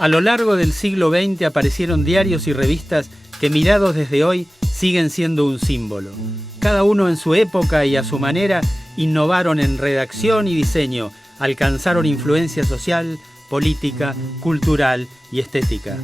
A lo largo del siglo XX aparecieron diarios y revistas que, mirados desde hoy, siguen siendo un símbolo. Cada uno en su época y a su manera innovaron en redacción y diseño, alcanzaron influencia social, política, cultural y estética.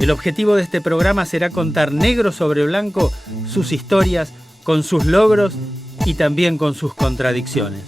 El objetivo de este programa será contar negro sobre blanco sus historias, con sus logros y también con sus contradicciones.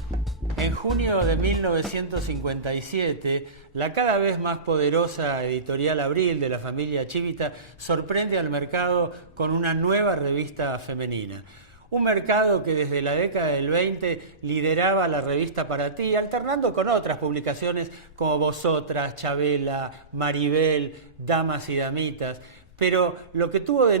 En junio de 1957, la cada vez más poderosa editorial Abril de la familia Chivita sorprende al mercado con una nueva revista femenina. Un mercado que desde la década del 20 lideraba la revista Para Ti, alternando con otras publicaciones como Vosotras, Chabela, Maribel, Damas y Damitas. Pero lo que tuvo de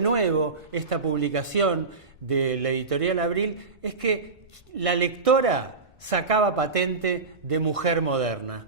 nuevo esta publicación de la editorial Abril es que la lectora sacaba patente de mujer moderna.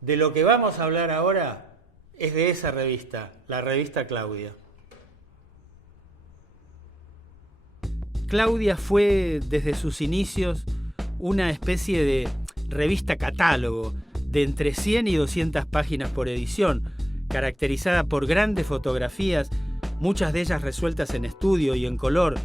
De lo que vamos a hablar ahora es de esa revista, la revista Claudia. Claudia fue desde sus inicios una especie de revista catálogo de entre 100 y 200 páginas por edición, caracterizada por grandes fotografías, muchas de ellas resueltas en estudio y en color,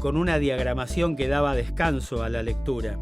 con una diagramación que daba descanso a la lectura.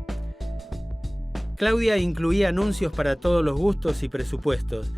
Claudia incluía anuncios para todos los gustos y presupuestos,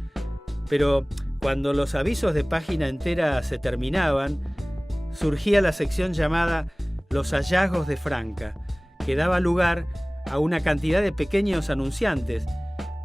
pero cuando los avisos de página entera se terminaban, surgía la sección llamada Los hallazgos de Franca, que daba lugar a una cantidad de pequeños anunciantes,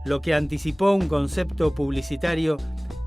lo que anticipó un concepto publicitario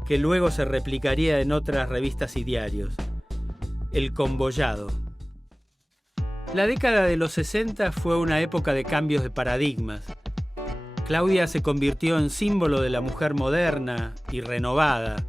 que luego se replicaría en otras revistas y diarios: el convoyado. La década de los 60 fue una época de cambios de paradigmas. Claudia se convirtió en símbolo de la mujer moderna y renovada.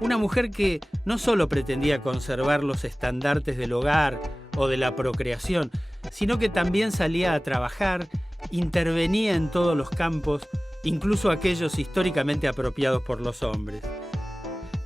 Una mujer que no solo pretendía conservar los estandartes del hogar o de la procreación, sino que también salía a trabajar, intervenía en todos los campos, incluso aquellos históricamente apropiados por los hombres.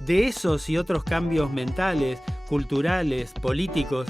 De esos y otros cambios mentales, culturales, políticos,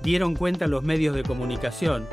dieron cuenta los medios de comunicación,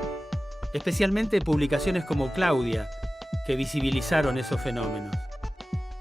especialmente publicaciones como Claudia, que visibilizaron esos fenómenos.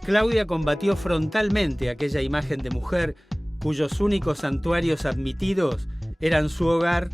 Claudia combatió frontalmente aquella imagen de mujer cuyos únicos santuarios admitidos eran su hogar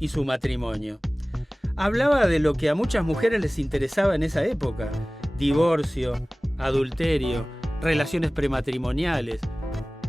y su matrimonio. Hablaba de lo que a muchas mujeres les interesaba en esa época: divorcio, adulterio, relaciones prematrimoniales,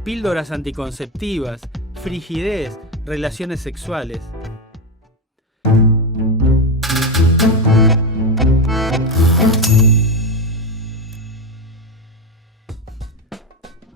píldoras anticonceptivas, frigidez, relaciones sexuales.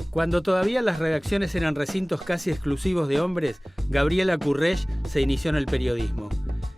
Cuando todavía las redacciones eran recintos casi exclusivos de hombres, Gabriela Currech se inició en el periodismo.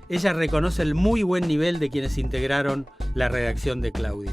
Ella reconoce el muy buen nivel de quienes integraron la redacción de Claudia.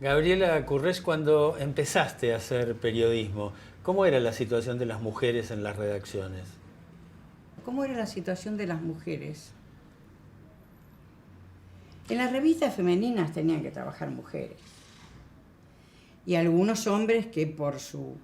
Gabriela Currech, cuando empezaste a hacer periodismo, ¿cómo era la situación de las mujeres en las redacciones? ¿Cómo era la situación de las mujeres? En las revistas femeninas tenían que trabajar mujeres. Y algunos hombres que por su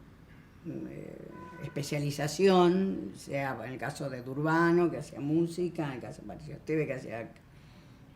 especialización, sea en el caso de Durbano, que hacía música, en el caso de Patricio Esteve, que hacía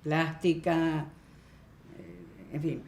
plástica, en fin,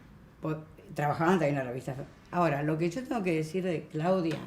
trabajaban también en la revista. Ahora, lo que yo tengo que decir de Claudia,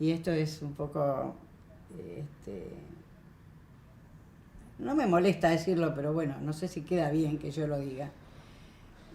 y esto es un poco no me molesta decirlo, pero bueno, no sé si queda bien que yo lo diga.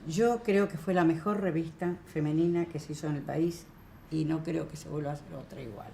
Yo creo que fue la mejor revista femenina que se hizo en el país y no creo que se vuelva a hacer otra igual.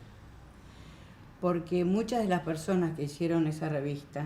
Porque muchas de las personas que hicieron esa revista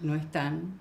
no están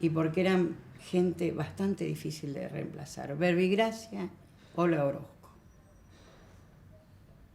y porque eran gente bastante difícil de reemplazar. Verbigracia, Olga Orozco,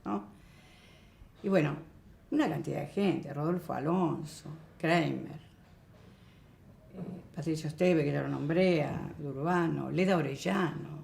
¿no? Y bueno, una cantidad de gente, Rodolfo Alonso, Kramer, Patricio Esteve, que ya lo nombré, a Urbano, Leda Orellano.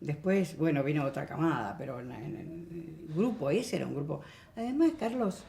Después, bueno, vino otra camada, pero en el grupo ese era un grupo. Además, Carlos,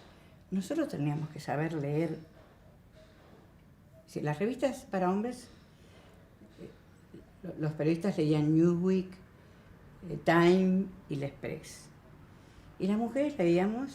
nosotros teníamos que saber leer. Si las revistas para hombres, los periodistas leían Newsweek, Time y l'Express. Y las mujeres leíamos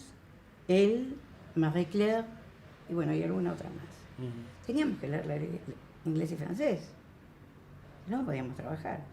Elle, Marie Claire y bueno, y alguna otra más. Teníamos que leer inglés y francés, no podíamos trabajar.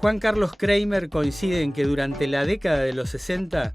Juan Carlos Kramer coincide en que durante la década de los 60,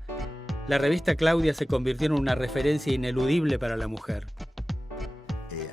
la revista Claudia se convirtió en una referencia ineludible para la mujer.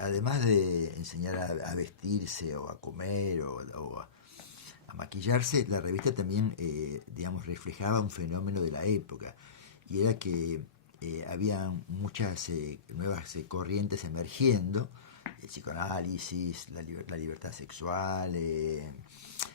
Además de enseñar a vestirse o a comer o a maquillarse, la revista también, reflejaba un fenómeno de la época, y era que había muchas nuevas corrientes emergiendo, el psicoanálisis, la libertad sexual,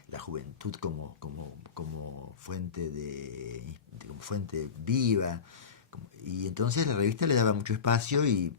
la juventud como fuente como fuente viva, y entonces la revista le daba mucho espacio y,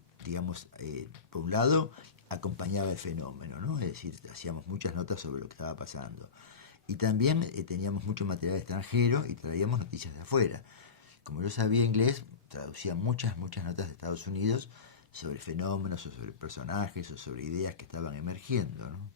por un lado, acompañaba el fenómeno, ¿no? Es decir, hacíamos muchas notas sobre lo que estaba pasando. Y también teníamos mucho material extranjero y traíamos noticias de afuera. Como yo sabía inglés, traducía muchas notas de Estados Unidos sobre fenómenos o sobre personajes o sobre ideas que estaban emergiendo, ¿no?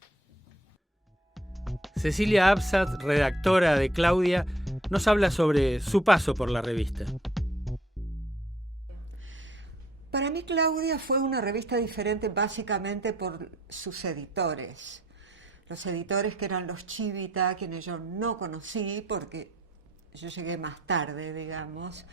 Cecilia Absat, redactora de Claudia, nos habla sobre su paso por la revista. Para mí Claudia fue una revista diferente básicamente por sus editores. Los editores que eran los Chivita, quienes yo no conocí porque yo llegué más tarde, digamos,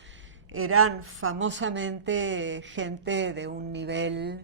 eran famosamente gente de un nivel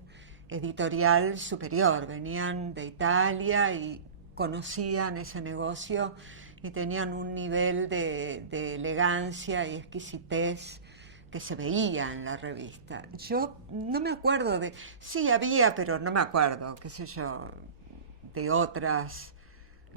editorial superior. Venían de Italia y conocían ese negocio y tenían un nivel de elegancia y exquisitez que se veía en la revista. Yo no me acuerdo de... Sí, había, pero no me acuerdo, qué sé yo, de otras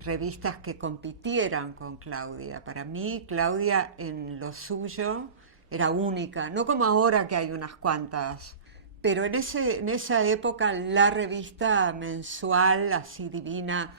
revistas que compitieran con Claudia. Para mí, Claudia en lo suyo era única, no como ahora que hay unas cuantas, pero en esa época la revista mensual, así divina,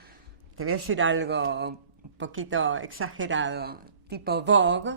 te voy a decir algo un poquito exagerado, tipo Vogue,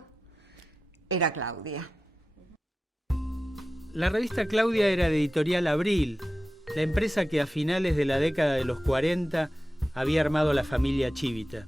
era Claudia. La revista Claudia era de Editorial Abril, la empresa que a finales de la década de los 40 había armado la familia Chivita.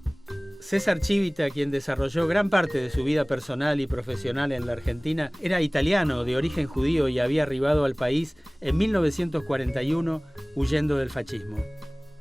César Chivita, quien desarrolló gran parte de su vida personal y profesional en la Argentina, era italiano de origen judío y había arribado al país en 1941 huyendo del fascismo.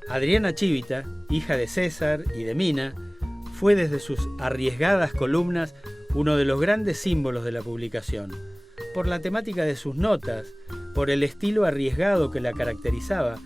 Adriana Chivita, hija de César y de Mina, fue desde sus arriesgadas columnas uno de los grandes símbolos de la publicación. Por la temática de sus notas, por el estilo arriesgado que la caracterizaba,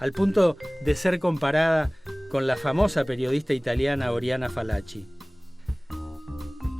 al punto de ser comparada con la famosa periodista italiana Oriana Fallaci.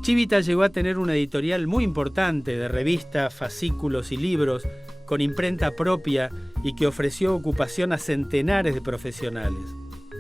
Chivita llegó a tener una editorial muy importante de revistas, fascículos y libros con imprenta propia y que ofreció ocupación a centenares de profesionales.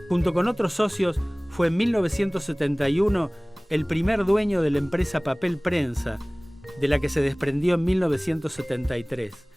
Junto con otros socios, fue en 1971 el primer dueño de la empresa Papel Prensa, de la que se desprendió en 1973.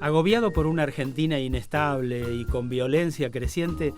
Agobiado por una Argentina inestable y con violencia creciente,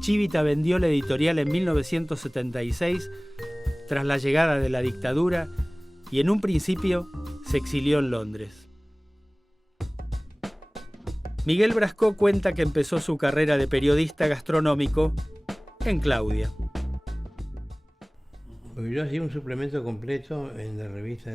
Chivita vendió la editorial en 1976 tras la llegada de la dictadura y en un principio se exilió en Londres. Miguel Brascó cuenta que empezó su carrera de periodista gastronómico en Claudia. Porque yo hacía un suplemento completo en la revista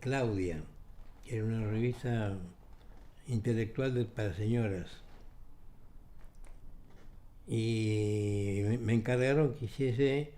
Claudia, que era una revista intelectual para señoras. Y me encargaron que hiciese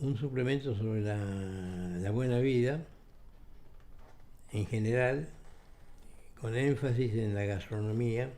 un suplemento sobre la buena vida en general, con énfasis en la gastronomía,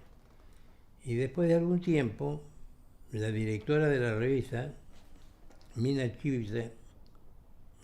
y después de algún tiempo, la directora de la revista, Mina Civita,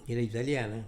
que era italiana,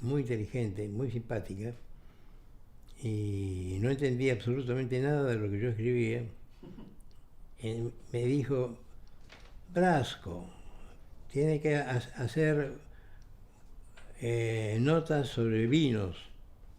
muy inteligente, muy simpática, y no entendía absolutamente nada de lo que yo escribía, me dijo: Brasco, tiene que hacer notas sobre vinos,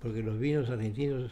porque los vinos argentinos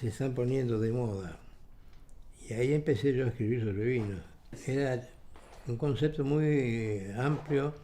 se están poniendo de moda. Y ahí empecé yo a escribir sobre vinos. Era un concepto muy amplio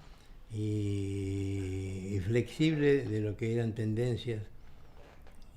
y flexible de lo que eran tendencias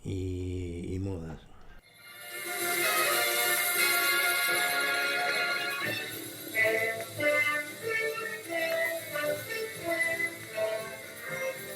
y modas.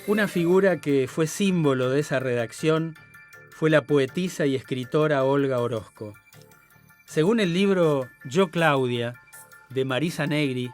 Una figura que fue símbolo de esa redacción fue la poetisa y escritora Olga Orozco. Según el libro Yo, Claudia, de Marisa Negri,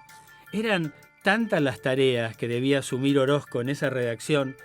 eran tantas las tareas que debía asumir Orozco en esa redacción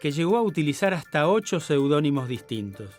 que llegó a utilizar hasta 8 seudónimos distintos.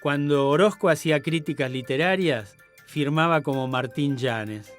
Cuando Orozco hacía críticas literarias, firmaba como Martín Llanes.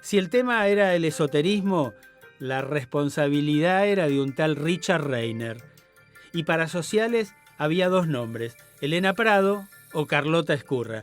Si el tema era el esoterismo, la responsabilidad era de un tal Richard Reiner. Y para sociales había 2 nombres, Elena Prado o Carlota Escurra.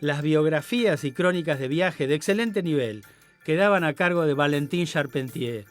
Las biografías y crónicas de viaje de excelente nivel quedaban a cargo de Valentín Charpentier.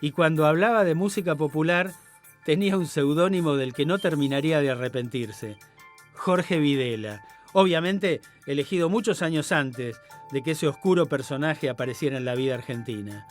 Y cuando hablaba de música popular, tenía un seudónimo del que no terminaría de arrepentirse: Jorge Videla, obviamente elegido muchos años antes de que ese oscuro personaje apareciera en la vida argentina.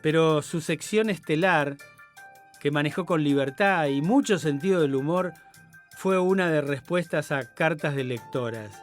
Pero su sección estelar, que manejó con libertad y mucho sentido del humor, fue una de respuestas a cartas de lectoras,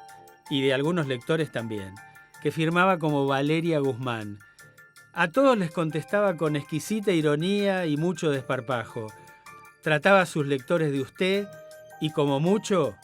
y de algunos lectores también, que firmaba como Valeria Guzmán. A todos les contestaba con exquisita ironía y mucho desparpajo. Trataba a sus lectores de usted y, como mucho,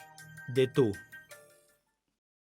de tú.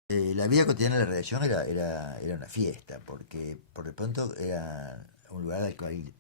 La vida cotidiana de la redacción era una fiesta, porque por de pronto era un lugar al cual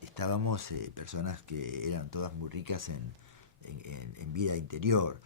estábamos personas que eran todas muy ricas en vida interior.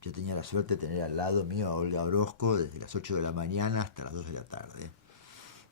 Yo tenía la suerte de tener al lado mío a Olga Orozco desde las 8 de la mañana hasta las 2 de la tarde.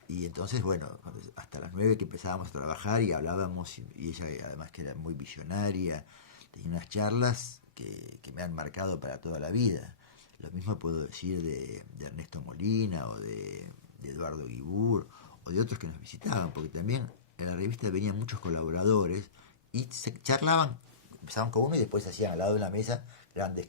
Y entonces, bueno, hasta las 9 que empezábamos a trabajar y hablábamos, y ella además que era muy visionaria, tenía unas charlas que me han marcado para toda la vida. Lo mismo puedo decir de Ernesto Molina o de Eduardo Guibur o de otros que nos visitaban, porque también en la revista venían muchos colaboradores y se charlaban, empezaban con uno y después hacían al lado de la mesa grandes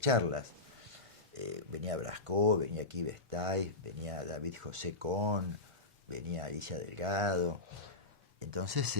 charlas. Venía Brasco, venía Key Bestay, venía David José Con, venía Alicia Delgado. Entonces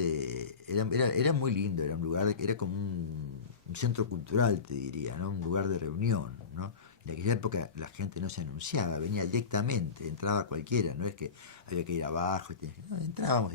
era muy lindo, era un lugar, era como un centro cultural, te diría, ¿no? Un lugar de reunión, ¿no? En aquella época la gente no se anunciaba, venía directamente, entraba cualquiera, no es que había que ir abajo, no, entraban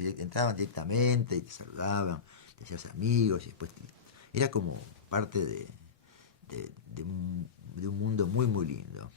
directamente y te saludaban, te hacías amigos, y después era como parte de un mundo muy, muy lindo.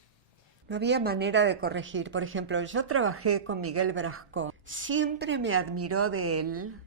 No había manera de corregir. Por ejemplo, yo trabajé con Miguel Brasco. Siempre me admiró de él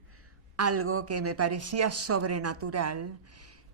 algo que me parecía sobrenatural.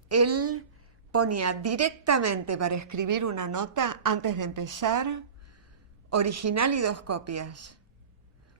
Él ponía directamente para escribir una nota, antes de empezar, original y 2 copias.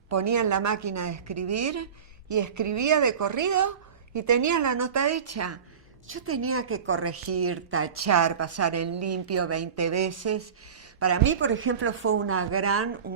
Ponía en la máquina de escribir y escribía de corrido y tenía la nota hecha. Yo tenía que corregir, tachar, pasar en limpio 20 veces. Para mí, por ejemplo, fue un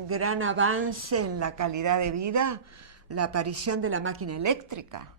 gran avance en la calidad de vida la aparición de la máquina eléctrica.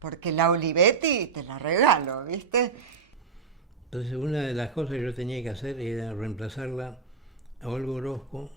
Porque la Olivetti te la regalo, ¿viste? Entonces, una de las cosas que yo tenía que hacer era reemplazarla a Olga Orozco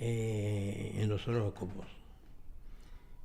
en los horóscopos.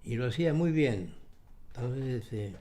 Y lo hacía muy bien. Entonces,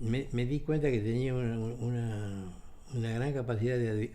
me di cuenta que tenía una gran capacidad de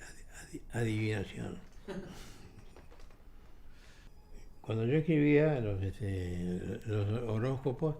adivinación. Cuando yo escribía los horóscopos,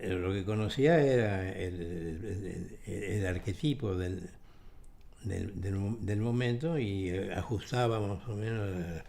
lo que conocía era el arquetipo del momento y ajustaba más o menos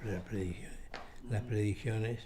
las predicciones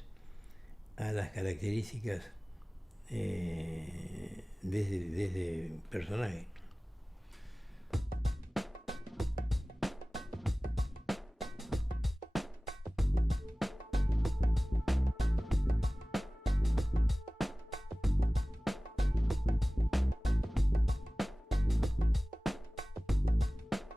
a las características de ese personaje.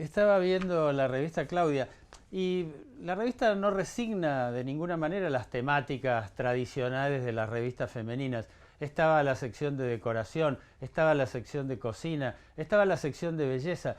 Estaba viendo la revista Claudia y la revista no resigna de ninguna manera las temáticas tradicionales de las revistas femeninas. Estaba la sección de decoración, estaba la sección de cocina, estaba la sección de belleza,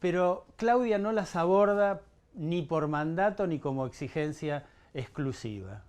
pero Claudia no las aborda ni por mandato ni como exigencia exclusiva.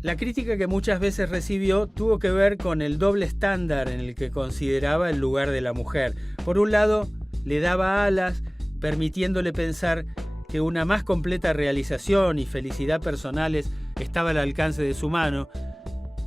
La crítica que muchas veces recibió tuvo que ver con el doble estándar en el que consideraba el lugar de la mujer. Por un lado, le daba alas, permitiéndole pensar que una más completa realización y felicidad personales estaba al alcance de su mano,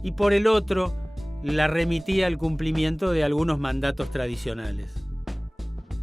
y por el otro, la remitía al cumplimiento de algunos mandatos tradicionales.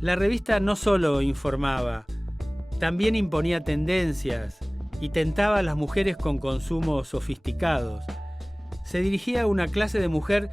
La revista no solo informaba, también imponía tendencias y tentaba a las mujeres con consumos sofisticados. Se dirigía a una clase de mujer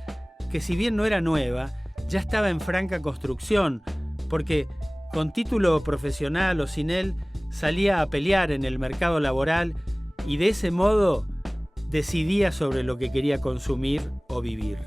que, si bien no era nueva, ya estaba en franca construcción, porque con título profesional o sin él, salía a pelear en el mercado laboral y de ese modo decidía sobre lo que quería consumir o vivir.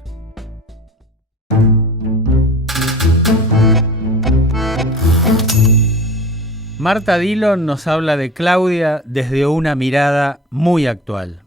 Marta Dillon nos habla de Claudia desde una mirada muy actual.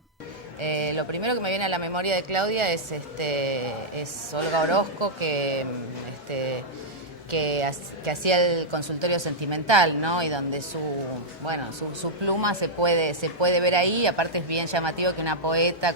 Lo primero que me viene a la memoria de Claudia es Olga Orozco, que hacía el consultorio sentimental, ¿no? Y donde su pluma se puede ver ahí. Aparte es bien llamativo que una poeta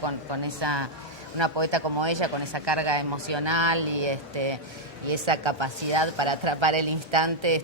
una poeta como ella, con esa carga emocional y esa capacidad para atrapar el instante,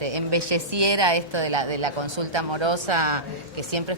embelleciera esto de la consulta amorosa, que siempre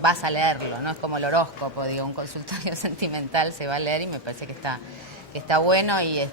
vas a leerlo, ¿no? Es como el horóscopo, digo, un consultorio sentimental se va a leer y me parece que está bueno y es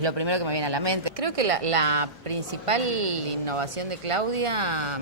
lo primero que me viene a la mente. Creo que la principal innovación de Claudia,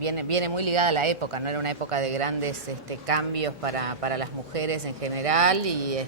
viene muy ligada a la época, ¿no? Era una época de grandes cambios para las mujeres en general y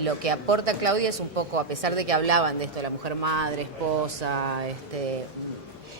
lo que aporta Claudia es un poco, a pesar de que hablaban de esto, de la mujer madre, esposa,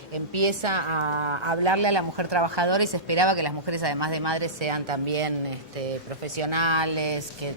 empieza a hablarle a la mujer trabajadora y se esperaba que las mujeres, además de madres, sean también profesionales, que,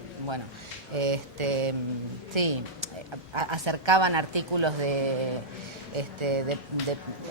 acercaban artículos de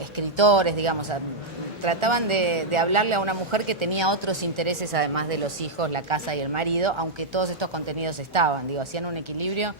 escritores, digamos, trataban de hablarle a una mujer que tenía otros intereses además de los hijos, la casa y el marido, aunque todos estos contenidos estaban, hacían un equilibrio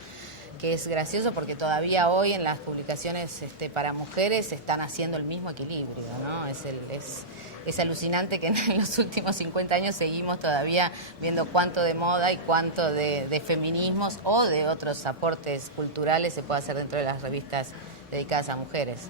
que es gracioso porque todavía hoy en las publicaciones para mujeres están haciendo el mismo equilibrio, ¿no? Es alucinante que en los últimos 50 años seguimos todavía viendo cuánto de moda y cuánto de feminismos o de otros aportes culturales se puede hacer dentro de las revistas dedicadas a mujeres.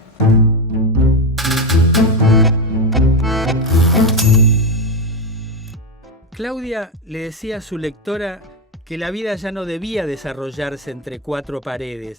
Claudia le decía a su lectora que la vida ya no debía desarrollarse entre cuatro paredes,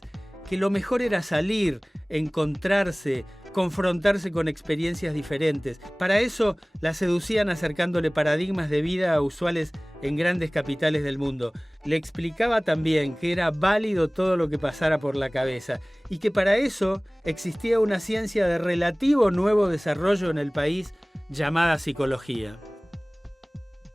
que lo mejor era salir, encontrarse, confrontarse con experiencias diferentes. Para eso la seducían acercándole paradigmas de vida usuales en grandes capitales del mundo. Le explicaba también que era válido todo lo que pasara por la cabeza y que para eso existía una ciencia de relativo nuevo desarrollo en el país llamada psicología.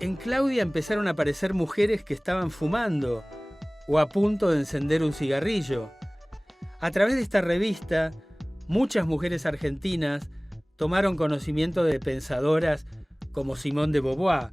En Claudia empezaron a aparecer mujeres que estaban fumando o a punto de encender un cigarrillo. A través de esta revista, muchas mujeres argentinas tomaron conocimiento de pensadoras como Simone de Beauvoir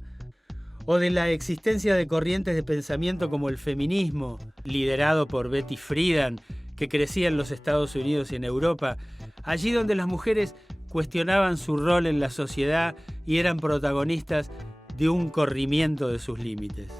o de la existencia de corrientes de pensamiento como el feminismo, liderado por Betty Friedan, que crecía en los Estados Unidos y en Europa, allí donde las mujeres cuestionaban su rol en la sociedad y eran protagonistas de un corrimiento de sus límites.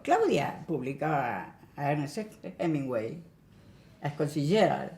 Claudia publicaba a Ernest Hemingway, a Scott Fitzgerald,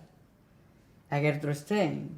a Gertrude Stein,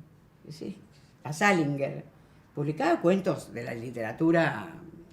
¿sí? A Salinger. Publicaba cuentos de la literatura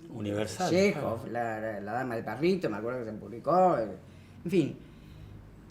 universal. Chekhov, la Dama del Perrito, me acuerdo que se publicó. En fin,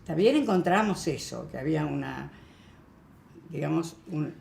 también encontramos eso, que había un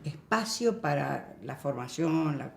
espacio para la formación, la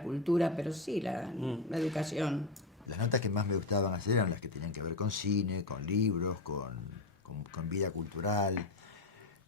cultura, pero sí la educación. Las notas que más me gustaban hacer eran las que tenían que ver con cine, con libros, con vida cultural,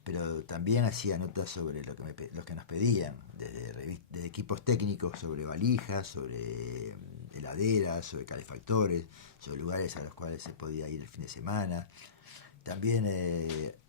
pero también hacía notas sobre lo que nos pedían, desde equipos técnicos, sobre valijas, sobre heladeras, sobre calefactores, sobre lugares a los cuales se podía ir el fin de semana. También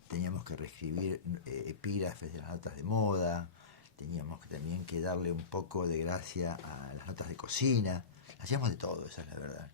teníamos que reescribir epígrafes de las notas de moda, teníamos también que darle un poco de gracia a las notas de cocina. Hacíamos de todo, esa es la verdad.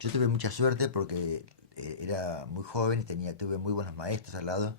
Yo tuve mucha suerte porque era muy joven y tuve muy buenos maestros al lado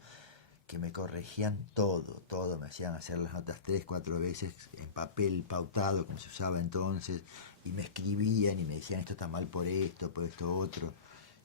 que me corregían todo, me hacían hacer las notas 3, 4 veces en papel pautado, como se usaba entonces, y me escribían y me decían esto está mal por esto otro.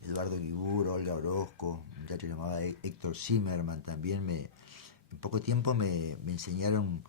Eduardo Guibur, Olga Orozco, un muchacho llamado Héctor Zimmerman, también en poco tiempo me enseñaron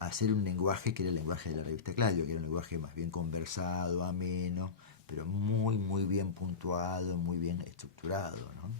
a hacer un lenguaje que era el lenguaje de la revista Claudia, que era un lenguaje más bien conversado, ameno, pero muy bien puntuado, muy bien estructurado, ¿no?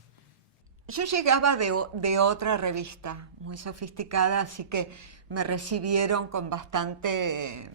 Yo llegaba de otra revista muy sofisticada, así que me recibieron con bastante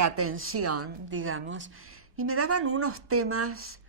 atención, digamos, y me daban unos temas,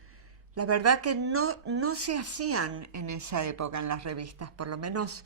la verdad que no se hacían en esa época en las revistas, por lo menos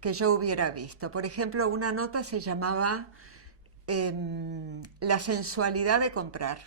que yo hubiera visto. Por ejemplo, una nota se llamaba La sensualidad de comprar.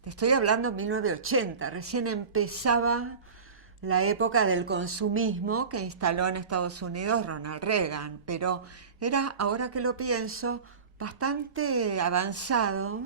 Te estoy hablando de 1980, recién empezaba la época del consumismo que instaló en Estados Unidos Ronald Reagan, pero era, ahora que lo pienso, bastante avanzado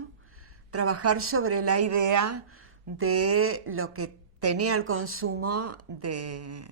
trabajar sobre la idea de lo que tenía el consumo de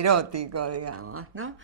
erótico, digamos, ¿no?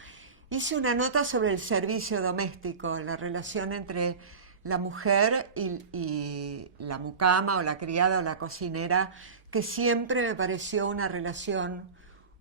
Hice una nota sobre el servicio doméstico, la relación entre la mujer y la mucama o la criada o la cocinera, que siempre me pareció una relación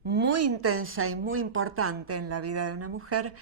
muy intensa y muy importante en la vida de una mujer,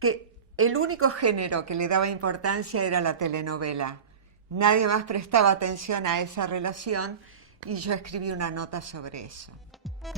que el único género que le daba importancia era la telenovela. Nadie más prestaba atención a esa relación y yo escribí una nota sobre eso.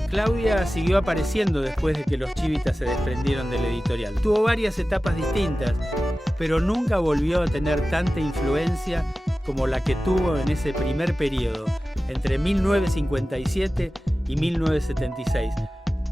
Claudia siguió apareciendo después de que los Chivitas se desprendieron del editorial. Tuvo varias etapas distintas, pero nunca volvió a tener tanta influencia como la que tuvo en ese primer periodo, entre 1957 y 1976,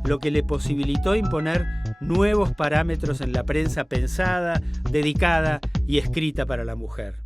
lo que le posibilitó imponer nuevos parámetros en la prensa pensada, dedicada y escrita para la mujer.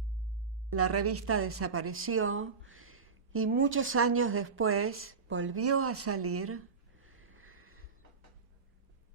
La revista desapareció y muchos años después volvió a salir.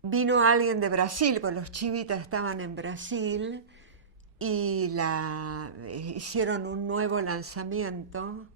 Vino alguien de Brasil, pues los Chivitas estaban en Brasil, y hicieron un nuevo lanzamiento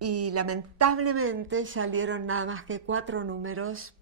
y lamentablemente salieron nada más que 4 números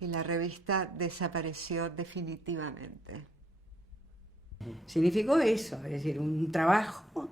y la revista desapareció definitivamente. Significó eso, es decir, un trabajo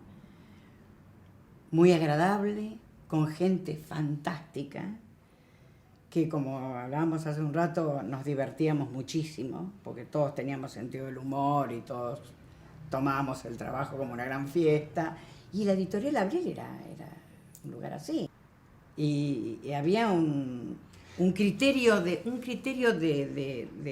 muy agradable, con gente fantástica, que como hablábamos hace un rato, nos divertíamos muchísimo, porque todos teníamos sentido del humor y todos tomábamos el trabajo como una gran fiesta, y la editorial Abril era un lugar así. Y había un criterio de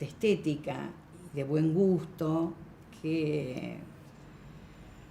estética, de buen gusto, que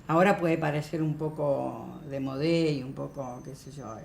ahora puede parecer un poco de modé y un poco, qué sé yo,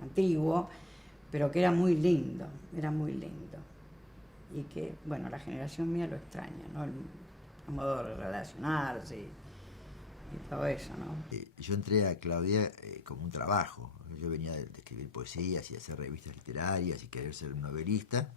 antiguo, pero que era muy lindo. Y que, bueno, la generación mía lo extraña, ¿no? El modo de relacionarse y todo eso, ¿no? Yo entré a Claudia como un trabajo. Yo venía de escribir poesías y hacer revistas literarias y querer ser un novelista.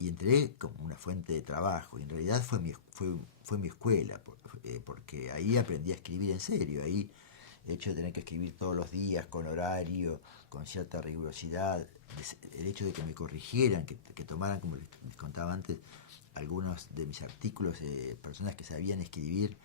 Y entré como una fuente de trabajo, y en realidad fue mi escuela, porque ahí aprendí a escribir en serio. Ahí el hecho de tener que escribir todos los días, con horario, con cierta rigurosidad, el hecho de que me corrigieran, que tomaran, como les contaba antes, algunos de mis artículos, personas que sabían escribir,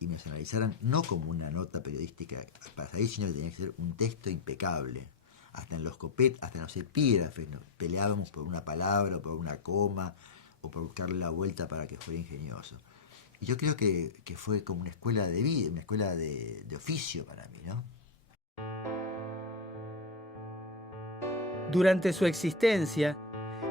y me los analizaran no como una nota periodística para salir, sino que tenía que ser un texto impecable. Hasta en los copetes, hasta en los epígrafes, nos peleábamos por una palabra, o por una coma, o por buscarle la vuelta para que fuera ingenioso. Y yo creo que fue como una escuela de vida, una escuela de oficio para mí, ¿no? Durante su existencia,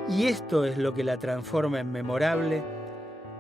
y esto es lo que la transforma en memorable,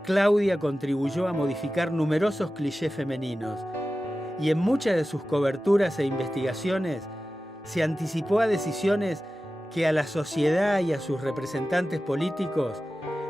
Claudia contribuyó a modificar numerosos clichés femeninos, y en muchas de sus coberturas e investigaciones se anticipó a decisiones que a la sociedad y a sus representantes políticos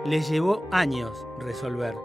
les llevó años resolver.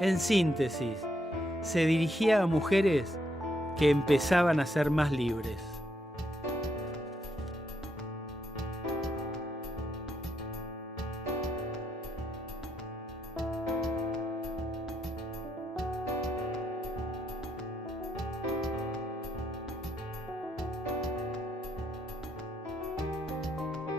En síntesis, se dirigía a mujeres que empezaban a ser más libres.